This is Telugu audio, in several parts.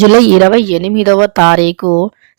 జూలై 28వ తారీఖు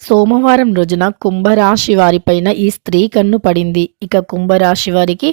సోమవారం రోజున కుంభరాశి వారిపైన ఈ స్త్రీ కన్ను పడింది. ఇక కుంభరాశి వారికి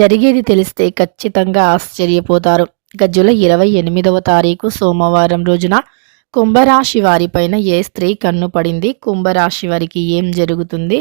జరిగేది తెలిస్తే ఖచ్చితంగా ఆశ్చర్యపోతారు. ఇక జూలై 28వ తారీఖు సోమవారం రోజున కుంభరాశి వారిపైన ఏ స్త్రీ కన్ను పడింది, కుంభరాశి వారికి ఏం జరుగుతుంది,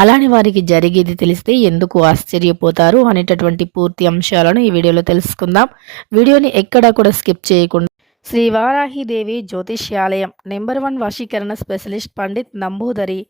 అలానే వారికి జరిగేది తెలిస్తే ఎందుకు ఆశ్చర్యపోతారు అనేటటువంటి పూర్తి అంశాలను ఈ వీడియోలో తెలుసుకుందాం. వీడియోని ఎక్కడా కూడా స్కిప్ చేయకుండా శ్రీ వారాహిదేవి జ్యోతిష్యాలయం నెంబర్ 1 వశీకరణ స్పెషలిస్ట్ పండిత్ నంబూదరి.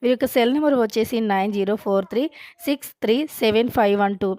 వీరి యొక్క సెల్ నెంబర్ వచ్చేసి 9043637512.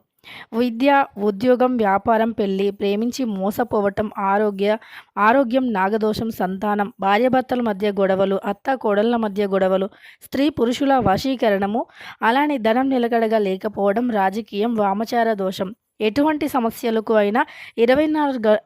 విద్య, ఉద్యోగం, వ్యాపారం, పెళ్లి, ప్రేమించి మోసపోవటం, ఆరోగ్యం, నాగదోషం, సంతానం, భార్యాభర్తల మధ్య గొడవలు, అత్త కోడళ్ల మధ్య గొడవలు, స్త్రీ పురుషుల వశీకరణము, అలానే ధనం నిలకడగా లేకపోవడం, రాజకీయం, వామచార దోషం, ఎటువంటి సమస్యలకు అయినా 24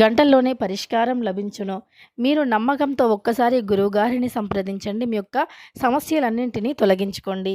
గంటల్లోనే పరిష్కారం లభించును. మీరు నమ్మకంతో ఒక్కసారి గురువుగారిని సంప్రదించండి. మీ యొక్క సమస్యలన్నింటినీ తొలగించుకోండి.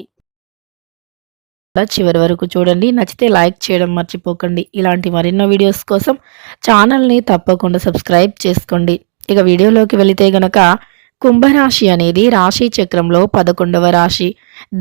చివరి వరకు చూడండి. నచ్చితే లైక్ చేయడం మర్చిపోకండి. ఇలాంటి మరెన్నో వీడియోస్ కోసం ఛానల్ని తప్పకుండా సబ్స్క్రైబ్ చేసుకోండి. ఇక వీడియోలోకి వెళితే గనక కుంభరాశి అనేది రాశి చక్రంలో 11వ రాశి.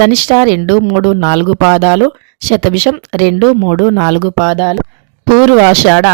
ధనిష్ట 2, 3, 4 పాదాలు, శతభిషం 2, 3, 4 పాదాలు, పూర్వాషాఢ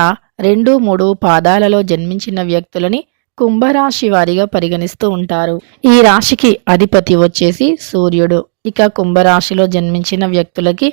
2, 3 పాదాలలో జన్మించిన వ్యక్తులని కుంభరాశి వారిగా పరిగణిస్తూ ఉంటారు. ఈ రాశికి అధిపతి వచ్చేసి సూర్యుడు. ఇక కుంభరాశిలో జన్మించిన వ్యక్తులకి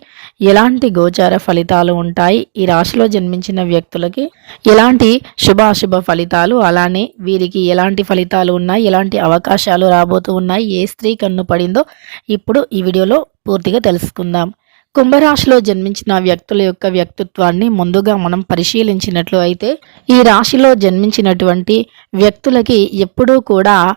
ఎలాంటి గోచార ఫలితాలు ఉంటాయి, ఈ రాశిలో జన్మించిన వ్యక్తులకి ఎలాంటి శుభాశుభ ఫలితాలు, అలానే వీరికి ఎలాంటి ఫలితాలు ఉన్నాయి, ఎలాంటి అవకాశాలు రాబోతూ ఉన్నాయి, ఏ స్త్రీ కన్ను పడిందో ఇప్పుడు ఈ వీడియోలో పూర్తిగా తెలుసుకుందాం. కుంభరాశిలో జన్మించిన వ్యక్తుల యొక్క వ్యక్తిత్వాన్ని ముందుగా మనం పరిశీలించినట్లు అయితే ఈ రాశిలో జన్మించినటువంటి వ్యక్తులకి ఎప్పుడూ కూడా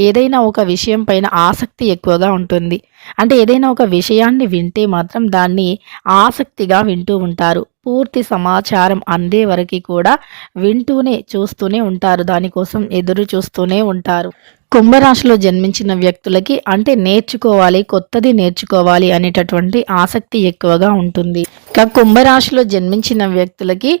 ఏదైనా ఒక విషయం పైన ఆసక్తి ఎక్కువగా ఉంటుంది. అంటే ఏదైనా ఒక విషయాన్ని వింటే మాత్రం దాన్ని ఆసక్తిగా వింటూ ఉంటారు. పూర్తి సమాచారం అందే వరకు కూడా వింటూనే చూస్తూనే ఉంటారు. దానికోసం ఎదురు చూస్తూనే ఉంటారు. కుంభరాశిలో జన్మించిన వ్యక్తులకి అంటే నేర్చుకోవాలి, కొత్తది నేర్చుకోవాలి అనేటటువంటి ఆసక్తి ఎక్కువగా ఉంటుంది. ఇక కుంభరాశిలో జన్మించిన వ్యక్తులకి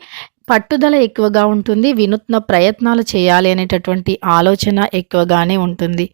పట్టుదల ఎక్కువగా ఉంటుంది. వినూత్న ప్రయత్నాలు చేయాలి అనేటటువంటి ఆలోచన ఎక్కువగానే ఉంటుంది.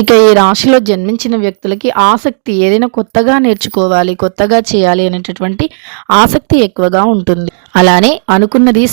ఇక ఈ రాశిలో జన్మించిన వ్యక్తులకి ఆసక్తి, ఏదైనా కొత్తగా నేర్చుకోవాలి, కొత్తగా చేయాలి అనేటటువంటి ఆసక్తి ఎక్కువగా ఉంటుంది. అలానే అనుకున్నది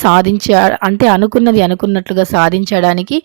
అనుకున్నట్లుగా సాధించడానికి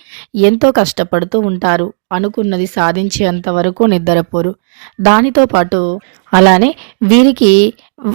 ఎంతో కష్టపడుతూ ఉంటారు. అనుకున్నది సాధించేంత వరకు నిద్రపోరు. దానితో పాటు అలానే వీరికి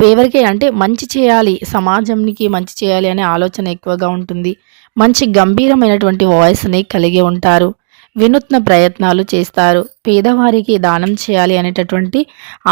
ఎవరికి అంటే మంచి చేయాలి, సమాజానికి మంచి చేయాలి అనే ఆలోచన ఎక్కువగా ఉంటుంది. మంచి గంభీరమైనటువంటి వాయిస్ని కలిగి ఉంటారు. వినూత్న ప్రయత్నాలు చేస్తారు. పేదవారికి దానం చేయాలి అనేటటువంటి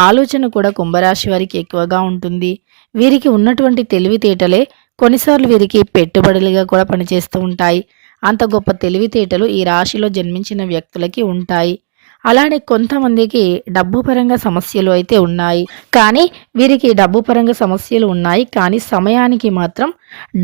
ఆలోచన కూడా కుంభరాశి వారికి ఎక్కువగా ఉంటుంది. వీరికి ఉన్నటువంటి తెలివితేటలే కొన్నిసార్లు వీరికి పెట్టుబడులుగా కూడా పనిచేస్తూ ఉంటాయి. అంత గొప్ప తెలివితేటలు ఈ రాశిలో జన్మించిన వ్యక్తులకి ఉంటాయి. అలానే కొంతమందికి డబ్బు పరంగా సమస్యలు అయితే ఉన్నాయి. కానీ వీరికి డబ్బు పరంగా సమస్యలు ఉన్నాయి, కానీ సమయానికి మాత్రం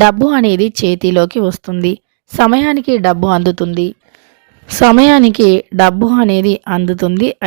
డబ్బు అనేది చేతిలోకి వస్తుంది. సమయానికి డబ్బు అందుతుంది.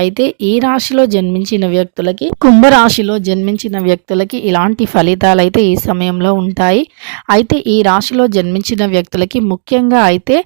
అయితే ఈ రాశిలో జన్మించిన వ్యక్తులకి, కుంభరాశిలో జన్మించిన వ్యక్తులకి ఇలాంటి ఫలితాలు అయితే ఈ సమయంలో ఉంటాయి. అయితే ఈ రాశిలో జన్మించిన వ్యక్తులకి ముఖ్యంగా అయితే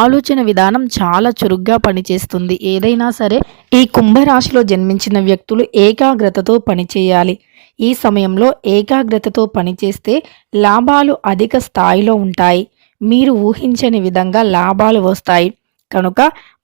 ఆలోచన విధానం చాలా చురుగ్గా పనిచేస్తుంది. ఏదైనా సరే ఈ కుంభరాశిలో జన్మించిన వ్యక్తులు ఏకాగ్రతతో పనిచేయాలి. ఈ సమయంలో ఏకాగ్రతతో పనిచేస్తే లాభాలు అధిక స్థాయిలో ఉంటాయి. మీరు ఊహించని విధంగా లాభాలు వస్తాయి. కనుక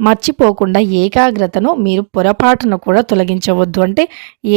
మర్చిపోకుండా ఏకాగ్రతను మీరు పొరపాటును కూడా తొలగించవద్దు. అంటే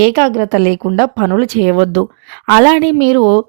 ఏకాగ్రత లేకుండా పనులు చేయవద్దు. అలానే మీరు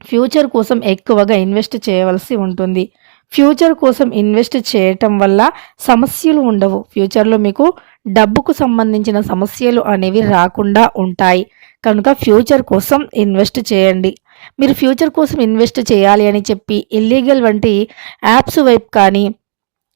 ఫ్యూచర్ కోసం ఎక్కువగా ఇన్వెస్ట్ చేయవలసి ఉంటుంది. ఫ్యూచర్ కోసం ఇన్వెస్ట్ చేయటం వల్ల సమస్యలు ఉండవు. ఫ్యూచర్లో మీకు డబ్బుకు సంబంధించిన సమస్యలు అనేవి రాకుండా ఉంటాయి. కనుక ఫ్యూచర్ కోసం ఇన్వెస్ట్ చేయండి. మీరు ఫ్యూచర్ కోసం ఇన్వెస్ట్ చేయాలి అని చెప్పి ఇల్లీగల్ వంటి యాప్స్ వైపు కానీ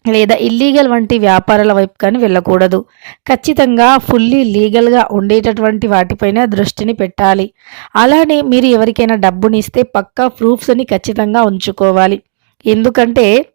లేదా ఇల్లీగల్ వంటి వ్యాపారాల వైపు కానీ వెళ్ళకూడదు. ఖచ్చితంగా ఫుల్లీ లీగల్గా ఉండేటటువంటి వాటిపైన దృష్టిని పెట్టాలి. అలానే మీరు ఎవరికైనా డబ్బుని ఇస్తే పక్కా ప్రూఫ్స్ని ఖచ్చితంగా ఉంచుకోవాలి. ఎందుకంటే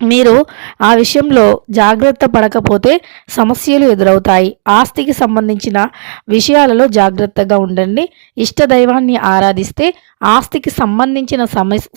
మీరు ఆ విషయంలో జాగ్రత్త పడకపోతే సమస్యలు ఎదురవుతాయి. ఆస్తికి సంబంధించిన విషయాలలో జాగ్రత్తగా ఉండండి. ఇష్టదైవాన్ని ఆరాధిస్తే ఆస్తికి సంబంధించిన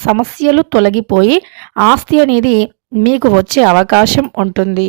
సమస్యలు తొలగిపోయి ఆస్తి అనేది మీకు వచ్చే అవకాశం ఉంటుంది.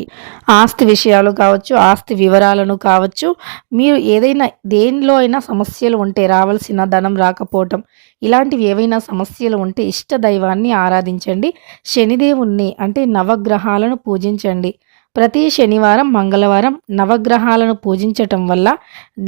ఆస్తి విషయాలు కావచ్చు, ఆస్తి వివరాలను కావచ్చు, మీరు ఏదైనా దేనిలో అయినా సమస్యలు ఉంటే రావాల్సిన ధనం రాకపోవటం, ఇలాంటివి ఏవైనా సమస్యలు ఉంటే ఇష్ట దైవాన్ని ఆరాధించండి. శనిదేవుణ్ణి అంటే నవగ్రహాలను పూజించండి. ప్రతి శనివారం, మంగళవారం నవగ్రహాలను పూజించటం వల్ల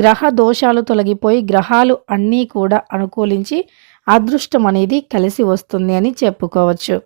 గ్రహ దోషాలు తొలగిపోయి గ్రహాలు అన్నీ కూడా అనుకూలించి అదృష్టం అనేది కలిసి వస్తుంది అని చెప్పుకోవచ్చు.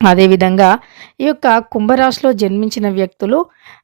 అదేవిధంగా ఈ యొక్క కుంభరాశిలో జన్మించిన వ్యక్తులు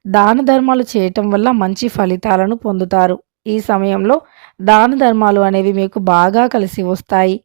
దాన ధర్మాలు చేయటం వల్ల మంచి ఫలితాలను పొందుతారు. ఈ సమయంలో దాన ధర్మాలు అనేవి మీకు బాగా కలిసి వస్తాయి.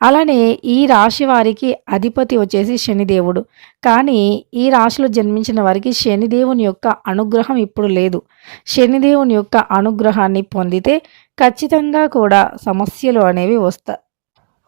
అలానే ఈ రాశి వారికి అధిపతి వచ్చేసి శనిదేవుడు. కానీ ఈ రాశిలో జన్మించిన వారికి శనిదేవుని యొక్క అనుగ్రహం ఇప్పుడు లేదు. శనిదేవుని యొక్క అనుగ్రహాన్ని పొందితే ఖచ్చితంగా కూడా సమస్యలు అనేవి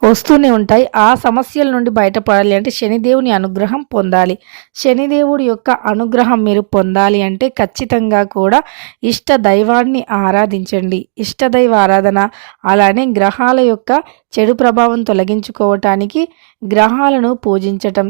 వస్తూనే ఉంటాయి. ఆ సమస్యల నుండి బయటపడాలి అంటే శనిదేవుని అనుగ్రహం పొందాలి. శనిదేవుడి యొక్క అనుగ్రహం మీరు పొందాలి అంటే ఖచ్చితంగా కూడా ఇష్ట దైవాన్ని ఆరాధించండి. ఇష్టదైవ ఆరాధన అలానే గ్రహాల యొక్క చెడు ప్రభావం తొలగించుకోవటానికి గ్రహాలను పూజించటం,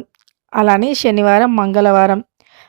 అలానే శనివారం, మంగళవారం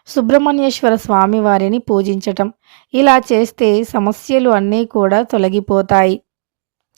సుబ్రహ్మణ్యేశ్వర స్వామి వారిని పూజించటం, ఇలా చేస్తే సమస్యలు అన్నీ కూడా తొలగిపోతాయి.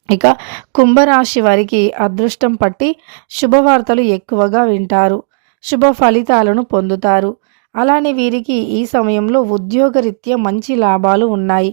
ఇక కుంభరాశి వారికి అదృష్టం పట్టి శుభవార్తలు ఎక్కువగా వింటారు. శుభ ఫలితాలను పొందుతారు. అలానే వీరికి ఈ సమయంలో ఉద్యోగరీత్యా మంచి లాభాలు ఉన్నాయి.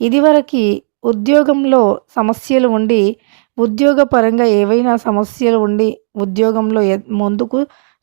ఇదివరకి ఉద్యోగంలో సమస్యలు ఉండి ఉద్యోగపరంగా ఏవైనా సమస్యలు ఉండి ఉద్యోగంలో ముందుకు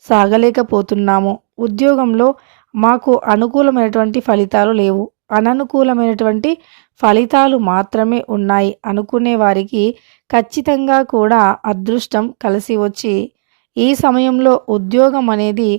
సాగలేకపోతున్నాము. ఉద్యోగంలో మాకు అనుకూలమైనటువంటి ఫలితాలు లేవు. అననుకూలమైనటువంటి ఫలితాలు మాత్రమే ఉన్నాయి అనుకునే వారికి ఖచ్చితంగా కూడా అదృష్టం కలిసి వచ్చి ఈ సమయంలో ఉద్యోగం అనేది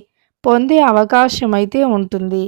పొందే అవకాశం అయితే ఉంటుంది.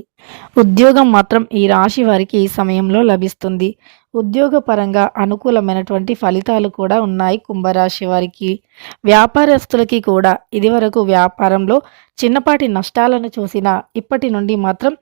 ఉద్యోగం మాత్రం ఈ రాశి వారికి ఈ సమయంలో లభిస్తుంది. ఉద్యోగపరంగా అనుకూలమైనటువంటి ఫలితాలు కూడా ఉన్నాయి కుంభరాశి వారికి. వ్యాపారస్తులకి కూడా ఇదివరకు వ్యాపారంలో చిన్నపాటి నష్టాలను చూసినా ఇప్పటి నుండి మాత్రం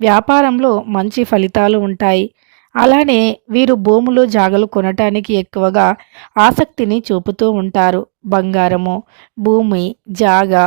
వ్యాపారంలో మంచి ఫలితాలు ఉంటాయి. అలానే వీరు భూములు, జాగలు కొనటానికి ఎక్కువగా ఆసక్తిని చూపుతూ ఉంటారు. బంగారము, భూమి, జాగా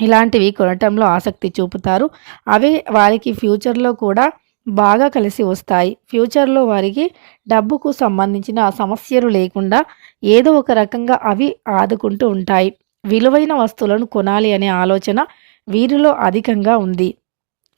ఇలాంటివి కొనటంలో ఆసక్తి చూపుతారు. అవే వారికి ఫ్యూచర్‌లో కూడా బాగా కలిసి వస్తాయి. ఫ్యూచర్‌లో వారికి డబ్బుకు సంబంధించిన సమస్యలు లేకుండా ఏదో ఒక రకంగా అవి ఆదుకుంటూ ఉంటాయి. విలువైన వస్తువులను కొనాలి అనే ఆలోచన వీరిలో అధికంగా ఉంది.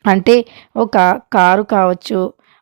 అంటే ఒక కారు కావచ్చు,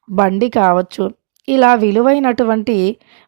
బండి కావచ్చు, ఇలా విలువైనటువంటి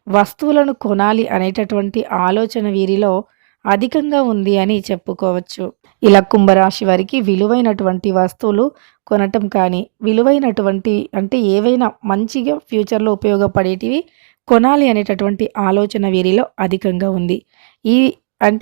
వస్తువులను కొనాలి అనేటటువంటి ఆలోచన వీరిలో అధికంగా ఉంది అని చెప్పుకోవచ్చు. ఇలా కుంభరాశి వారికి విలువైనటువంటి వస్తువులు కొనటం కానీ, విలువైనటువంటి అంటే ఏవైనా మంచిగా ఫ్యూచర్‌లో ఉపయోగపడేటివి కొనాలి అనేటటువంటి ఆలోచన వీరిలో అధికంగా ఉంది. ఈ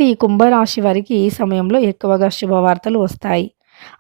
ఈ కుంభరాశి వారికి ఈ సమయంలో ఎక్కువగా శుభవార్తలు వస్తాయి.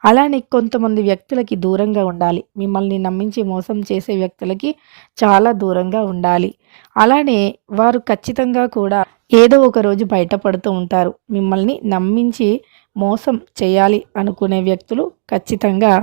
అలానే కొంతమంది వ్యక్తులకి దూరంగా ఉండాలి. మిమ్మల్ని నమ్మించి మోసం చేసే వ్యక్తులకి చాలా దూరంగా ఉండాలి. అలానే వారు ఖచ్చితంగా కూడా ఏదో ఒక రోజు బయటపడుతూ ఉంటారు. మిమ్మల్ని నమ్మించి మోసం చేయాలి అనుకునే వ్యక్తులు ఖచ్చితంగా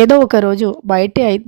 ఏదో ఒక రోజు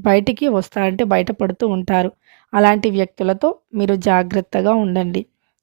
బయటికి అంటే బయటపడుతూ ఉంటారు. అలాంటి వ్యక్తులతో మీరు జాగ్రత్తగా ఉండండి.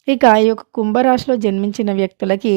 ఇక ఈ యొక్క కుంభరాశిలో జన్మించిన వ్యక్తులకి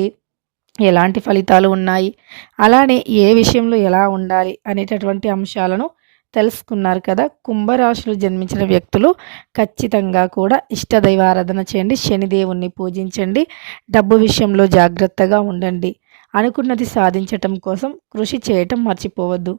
ఎలాంటి ఫలితాలు ఉన్నాయి, అలానే ఏ విషయంలో ఎలా ఉండాలి అనేటటువంటి అంశాలను తెలుసుకున్నారు కదా. కుంభరాశిలో జన్మించిన వ్యక్తులు ఖచ్చితంగా కూడా ఇష్టదైవారాధన చేయండి. శనిదేవుణ్ణి పూజించండి. డబ్బు విషయంలో జాగ్రత్తగా ఉండండి. అనుకున్నది సాధించటం కోసం కృషి చేయటం మర్చిపోవద్దు.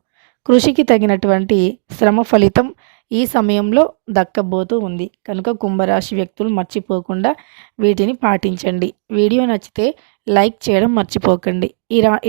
కృషికి తగినటువంటి శ్రమ ఫలితం ఈ సమయంలో దక్కబోతూ ఉంది. కనుక కుంభరాశి వ్యక్తులు మర్చిపోకుండా వీటిని పాటించండి. వీడియో నచ్చితే లైక్ చేయడం మర్చిపోకండి.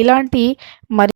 ఇలాంటి మరి